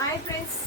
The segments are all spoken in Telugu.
హాయ్ ఫ్రెండ్స్,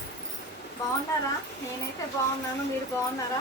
బాగున్నారా? నేనైతే బాగున్నాను. మీరు బాగున్నారా?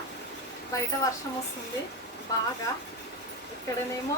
బయట వర్షం వస్తుంది బాగా. ఇక్కడనేమో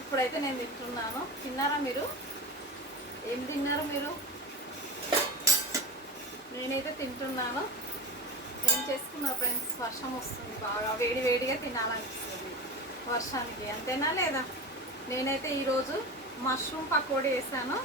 ఇప్పుడైతే నేను తింటున్నాను. తిన్నారా మీరు? ఏం తిన్నారు మీరు? నేనైతే తింటున్నాను. ఏం చేసుకున్నా ఫ్రెండ్స్? వర్షం వస్తుంది బాగా, వేడి వేడిగా తినాలనిపిస్తుంది వర్షానికి, అంతేనా లేదా? నేనైతే ఈరోజు మష్రూమ్ పకోడీ వేసాను.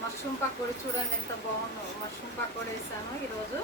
మష్రూమ్ పకోడీ చూడండి ఎంత బాగుందో. మష్రూమ్ పకోడీ వేసాను ఈరోజు.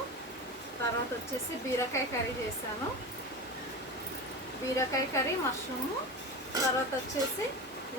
తర్వాత వచ్చేసి బీరకాయ కర్రీ చేశాను. బీరకాయ కర్రీ, మష్రూము. తర్వాత వచ్చేసి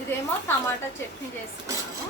ఇదేమో టమాటా చట్నీ చేసుకున్నాను.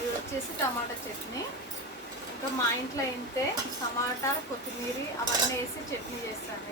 ఇది వచ్చేసి టమాటా చట్నీ. ఇంకా మా ఇంట్లో ఇంతే టమాటా, కొత్తిమీర అవన్నీ వేసి చట్నీ చేస్తాను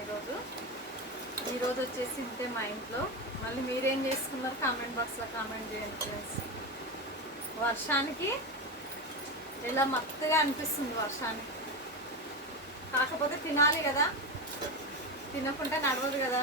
ఈరోజు వచ్చేసి ఇంతే మా ఇంట్లో. మళ్ళీ మీరేం చేసుకున్నారు కామెంట్ బాక్స్లో కామెంట్ చేయండి ఫ్రెండ్స్. వర్షానికి ఎలా మత్తుగా అనిపిస్తుంది వర్షానికి. కాకపోతే తినాలి కదా, తినకుంటే నడవదు కదా.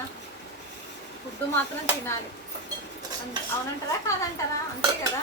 ఫుడ్ మాత్రం తినాలి, అవునంటారా కాదంటారా? అంతే కదా.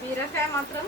బీరకాయ మాత్రం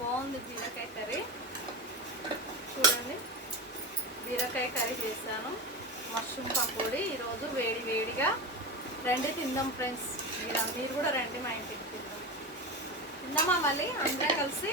బాగుంది. బీరకాయ కర్రీ చూడండి, బీరకాయ కర్రీ చేశాను. మష్రూమ్ పకోడీ ఈరోజు వేడి వేడిగా. రండి తిందాం ఫ్రెండ్స్. మీరు కూడా రండి మా ఇంటికి, తిందామా మళ్ళీ అందరం కలిసి.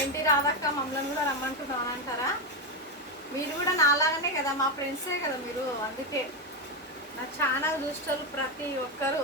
ఏంటి రాధక్క మమ్మల్ని కూడా రమ్మంటున్నాను అంటారా? మీరు కూడా నాలాగానే కదా, మా ఫ్రెండ్సే కదా మీరు. అందుకే నా ఛానల్ చూస్తారు ప్రతి ఒక్కరు.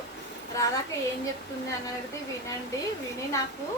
రాధక్క ఏం చెప్తుంది అనేది వినండి, విని నాకు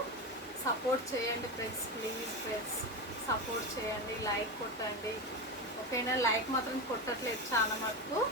సపోర్ట్ చేయండి ఫ్రెండ్స్. ప్లీజ్ ఫ్రెండ్స్, సపోర్ట్ చేయండి, లైక్ కొట్టండి. ఓకేనా? లైక్ మాత్రం కొట్టట్లేదు చాలా మటుకు.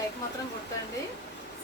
లైక్ మాత్రం కొట్టండి,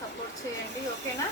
సపోర్ట్ చేయండి. ఓకేనా?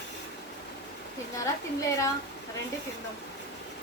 తిన్నారా తినలేరా? రండి తిందాం.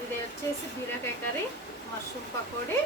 ఇది వచ్చేసి బీరకాయ కర్రీ, మష్రూమ్ పకోడీ,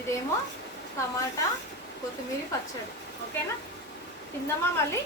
ఇదేమో టమాటా కొత్తిమీర పచ్చడి. ఓకేనా? తిందామా మళ్ళీ?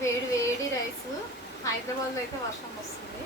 వేడి వేడి రైసు. హైదరాబాద్లో అయితే వర్షం వస్తుంది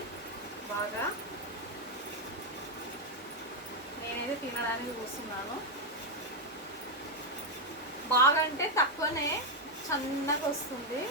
బాగా. నేనైతే తినడానికి కూర్చున్నాను. బాగా అంటే తక్కువనే, చన్నగా వస్తుంది.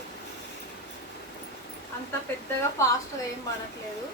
అంత పెద్దగా ఫాస్ట్గా ఏం పడట్లేదు,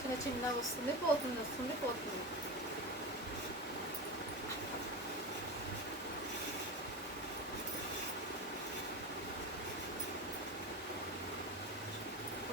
చిన్న చిన్నగా వస్తుంది, పోతుంది.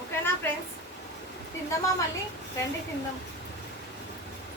ఓకేనా ఫ్రెండ్స్? తిందామా మళ్ళీ? రండి తిందాం,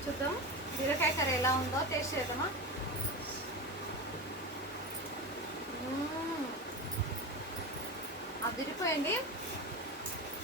చూద్దాం బీరకాయ కర్రీ ఎలా ఉందో టేస్ట్ చేద్దామా. అదిరిపోయింది.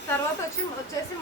తర్వాత వచ్చేసి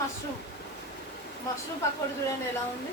మష్రూమ్ పకోడీ చూడండి ఎలా ఉంది.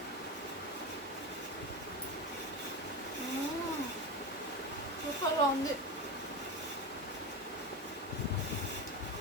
సూపర్గా ఉంది.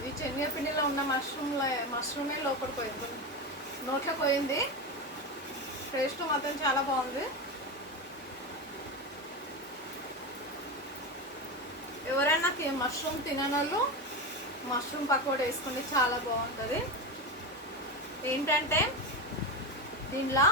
ఈ శనగపిండిలో ఉన్న మష్రూమే లోపలికి పోయింది, నోట్లో పోయింది. టేస్ట్ మాత్రం చాలా బాగుంది. ఎవరైనా మష్రూమ్ తిననోళ్ళు మష్రూమ్ పకోడీ వేసుకుంటే చాలా బాగుంటుంది. ఏంటంటే దీనిలో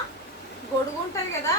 గొడుగు ఉంటుంది కదా,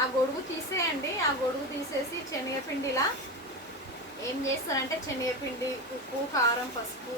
ఆ గొడుగు తీసేయండి. ఆ గొడుగు తీసేసి శనగపిండిలా ఏం చేస్తారంటే శనగపిండి, ఉప్పు, కారం, పసుపు,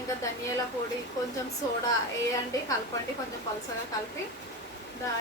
ఇంకా ధనియాల పొడి, కొంచెం సోడా వేయండి, కలపండి. కొంచెం పలుసగా కలిపి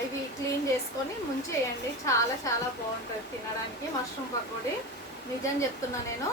ఇవి క్లీన్ చేసుకొని ముంచేయండి. చాలా చాలా బాగుంటుంది తినడానికి మష్రూమ్ పకోడీ. నిజం చెప్తున్నా నేను.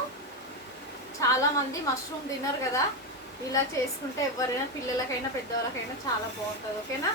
చాలామంది మష్రూమ్ తినరు కదా, ఇలా చేసుకుంటే ఎవరైనా, పిల్లలకైనా పెద్దవాళ్ళకైనా చాలా బాగుంటుంది. ఓకేనా?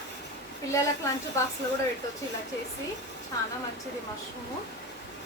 పిల్లలకు లంచ్ బాక్స్లో కూడా పెట్టవచ్చు ఇలా చేసి. చాలా మంచిది మష్రూము.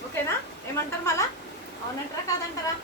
ఓకేనా? ఏమంటారు మళ్ళా? అవునంటారా కాదంటారా?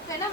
ఓకేనా?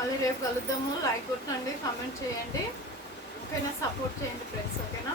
మళ్ళీ రేపు కలుద్దాము. లైక్ కొట్టండి, కామెంట్ చేయండి. ఓకేనా? సపోర్ట్ చేయండి ఫ్రెండ్స్. ఓకేనా?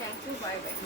Thank you. Bye bye.